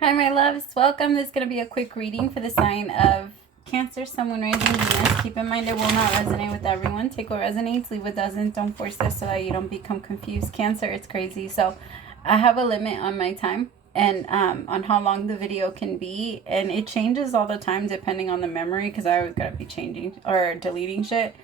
Hi, my loves. Welcome. This is going to be a quick reading for the sign of Cancer, Sun, Moon, Rising, Venus. Keep in mind it will not resonate with everyone. Take what resonates, leave what doesn't. Don't force this so that you don't become confused. Cancer, it's crazy. So I have a limit on my time and on how long the video can be. And it changes all the time depending on the memory because I always got to be changing or deleting shit.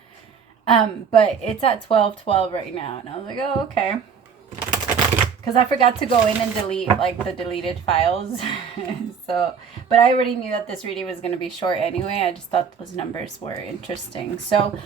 But it's at 12:12 right now. And I was like, oh, okay. Because I forgot to go in and delete like the deleted files. So, but I already knew that this reading was going to be short anyway. I just thought those numbers were interesting. So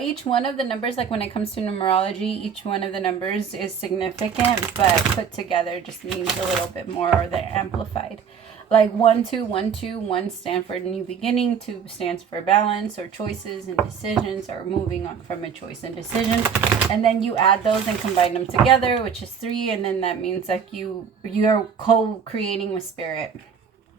each one of the numbers, like when it comes to numerology, each one of the numbers is significant, but put together just means a little bit more, or they're amplified. Like 1, 2, 1, 2, 1 stands for new beginning, 2 stands for balance or choices and decisions, or moving on from a choice and decision. And then you add those and combine them together, which is 3, and then that means like you're co-creating with spirit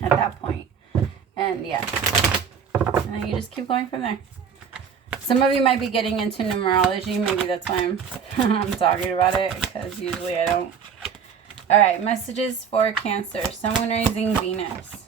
at that point. And yeah. And then you just keep going from there. Some of you might be getting into numerology, maybe that's why I'm talking about it, because usually I don't. All right, messages for Cancer, Sun, Moon, Rising, Venus.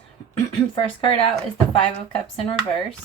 First card out is the 5 of Cups in reverse.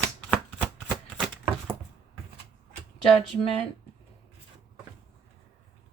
Judgment.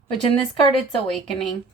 Which in this card, it's awakening.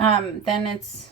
Then it's...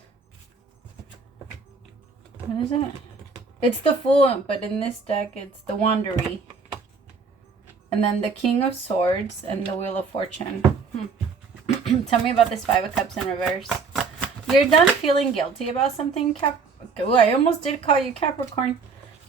What is it? It's the Fool, but in this deck, it's the Wandery. And then the King of Swords and the Wheel of Fortune. Tell me about this 5 of Cups in reverse. You're done feeling guilty about something, Ooh, I almost did call you Capricorn.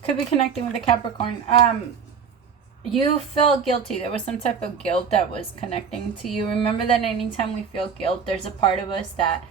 Could be connecting with the Capricorn. You felt guilty. There was some type of guilt that was connecting to you. Remember that anytime we feel guilt, there's a part of us that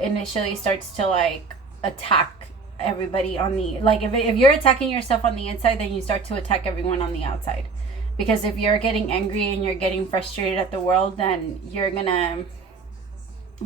initially starts to like attack everybody on the... Like if you're attacking yourself on the inside, then you start to attack everyone on the outside. Because if you're getting angry and you're getting frustrated at the world, then you're gonna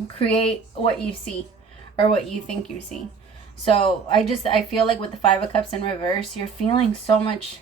create what you see or what you think you see. So I feel like with the 5 of Cups in reverse, you're feeling so much,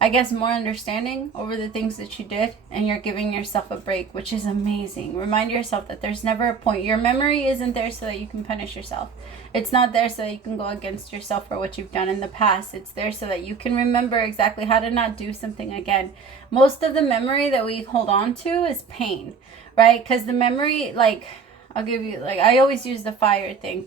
I guess, more understanding over the things that you did, and you're giving yourself a break, which is amazing. Remind yourself that there's never a point. Your memory isn't there so that you can punish yourself. It's not there so that you can go against yourself for what you've done in the past. It's there so that you can remember exactly how to not do something again. Most of the memory that we hold on to is pain, right? Because the memory, like, I'll give you, like, I always use the fire thing,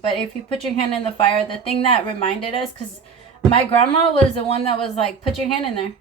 but if you put your hand in the fire, the thing that reminded us, because my grandma was the one that was like, put your hand in there.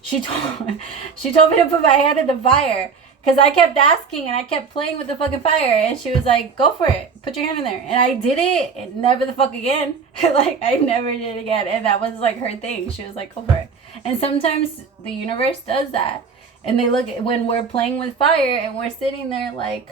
She told me to put my hand in the fire because I kept asking and I kept playing with the fucking fire, and she was like, go for it, put your hand in there. And I did it, and never the fuck again. Like, I never did it again. And that was like her thing. She was like, go for it. And sometimes the universe does that, and they look at when we're playing with fire and we're sitting there like,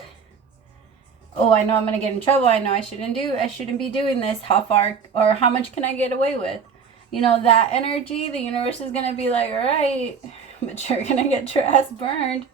oh, I know I'm gonna get in trouble. I know I shouldn't be doing this. How far or how much can I get away with? You know, that energy, the universe is going to be like, all right, but you're going to get your ass burned.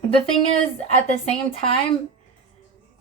The thing is, at the same time,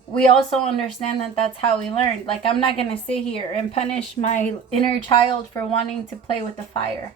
we also understand that that's how we learned. Like, I'm not going to sit here and punish my inner child for wanting to play with the fire.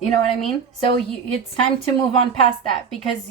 You know what I mean? So it's time to move on past that, because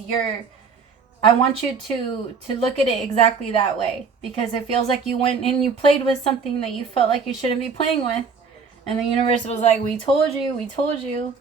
I want you to look at it exactly that way, because it feels like you went and you played with something that you felt like you shouldn't be playing with, and the universe was like, we told you.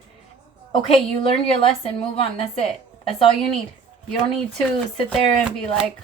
Okay, you learned your lesson, move on, that's it. That's all you need. You don't need to sit there and be like,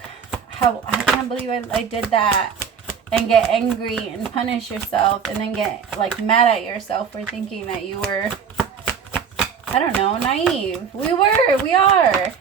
I can't believe I did that, and get angry and punish yourself, and then get like mad at yourself for thinking that you were, I don't know, naive. We are.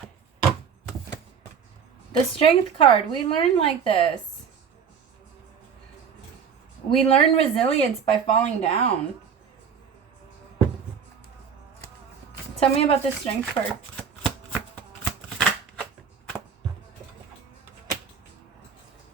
The Strength card, we learn like this. We learn resilience by falling down. Tell me about the Strength card.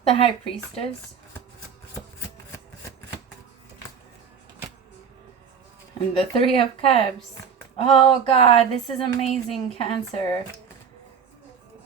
The High Priestess. And the 3 of Cups. Oh God, this is amazing, Cancer.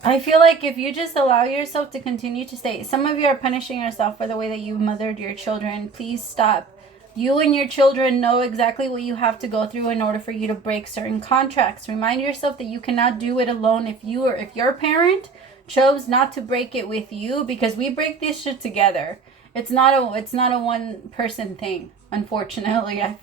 I feel like if you just allow yourself to continue to stay, some of you are punishing yourself for the way that you mothered your children. Please stop. You and your children know exactly what you have to go through in order for you to break certain contracts. Remind yourself that you cannot do it alone. If your parent chose not to break it with you, because we break this shit together. It's not a one person thing. Unfortunately, I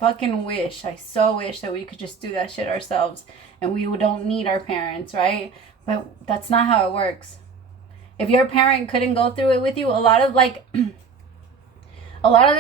so wish that we could just do that shit ourselves and we don't need our parents, right? But that's not how it works. If your parent couldn't go through it with you, a lot of the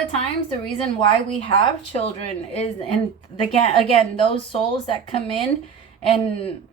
times the reason why we have children is, and again, those souls that come in and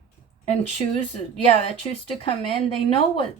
choose to come in, they know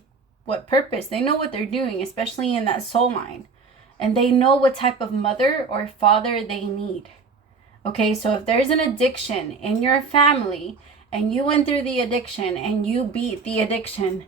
what purpose, they know what they're doing, especially in that soul line. And they know what type of mother or father they need. Okay, so if there's an addiction in your family and you went through the addiction and you beat the addiction,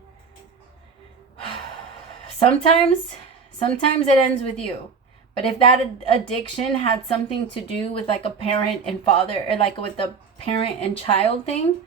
sometimes it ends with you. But if that addiction had something to do with like a parent and father, or like with the parent and child thing,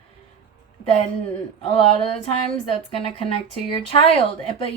then a lot of the times that's going to connect to your child. But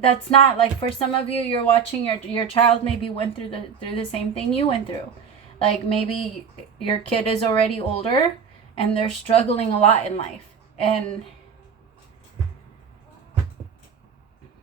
that's not, like, for some of you, you're watching your child maybe went through the same thing you went through. Like, maybe your kid is already older and they're struggling a lot in life, and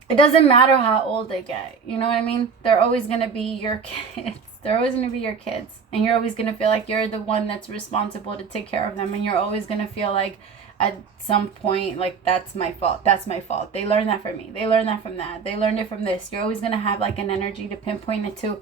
it doesn't matter how old they get, you know what I mean? They're always going to be your kids. They're always going to be your kids. And you're always going to feel like you're the one that's responsible to take care of them. And you're always going to feel like at some point, like, that's my fault. That's my fault. They learned that from me. They learned that from that. They learned it from this. You're always going to have like an energy to pinpoint it to.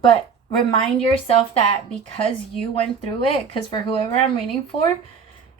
But remind yourself that because you went through it, because for whoever I'm reading for,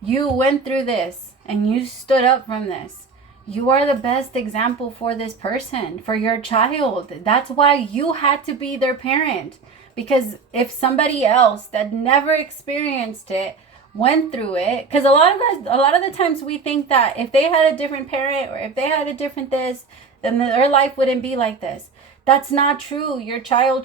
you went through this and you stood up from this. You are the best example for this person, for your child. That's why you had to be their parent. Because if somebody else that never experienced it went through it, because a lot of the times we think that if they had a different parent or if they had a different this, then their life wouldn't be like this. That's not true. Your child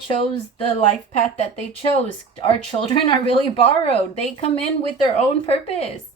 chose the life path that they chose. Our children are really borrowed. They come in with their own purpose.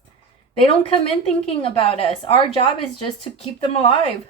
They don't come in thinking about us. Our job is just to keep them alive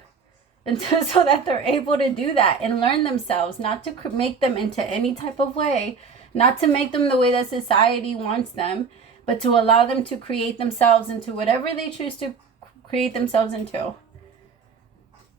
so that they're able to do that and learn themselves, not to make them into any type of way, not to make them the way that society wants them, but to allow them to create themselves into whatever they choose to create themselves into.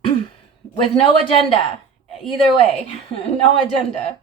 With no agenda. Either way, no agenda.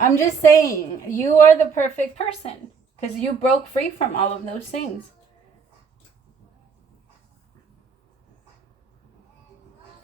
I'm just saying, you are the perfect person because you broke free from all of those things.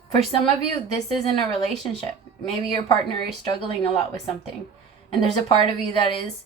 For some of you, this isn't a relationship. Maybe your partner is struggling a lot with something. And there's a part of you that is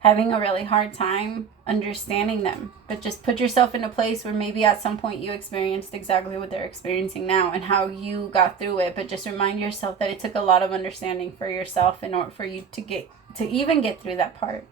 having a really hard time understanding them. But just put yourself in a place where maybe at some point you experienced exactly what they're experiencing now and how you got through it. But just remind yourself that it took a lot of understanding for yourself in order for you to even get through that part.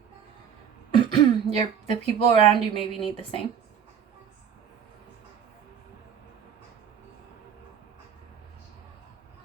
The people around you maybe need the same.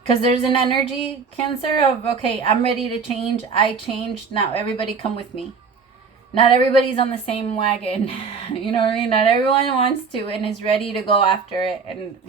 Because there's an energy, Cancer, of, okay, I'm ready to change. I changed. Now everybody come with me. Not everybody's on the same wagon. You know what I mean? Not everyone wants to and is ready to go after it and,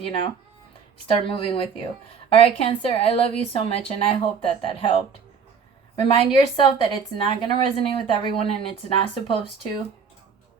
start moving with you. All right, Cancer, I love you so much, and I hope that helped. Remind yourself that it's not going to resonate with everyone, and it's not supposed to.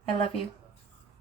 I love you.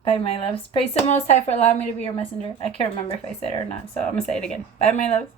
Bye, my loves. Praise the Most High for allowing me to be your messenger. I can't remember if I said it or not, so I'm going to say it again. Bye, my loves.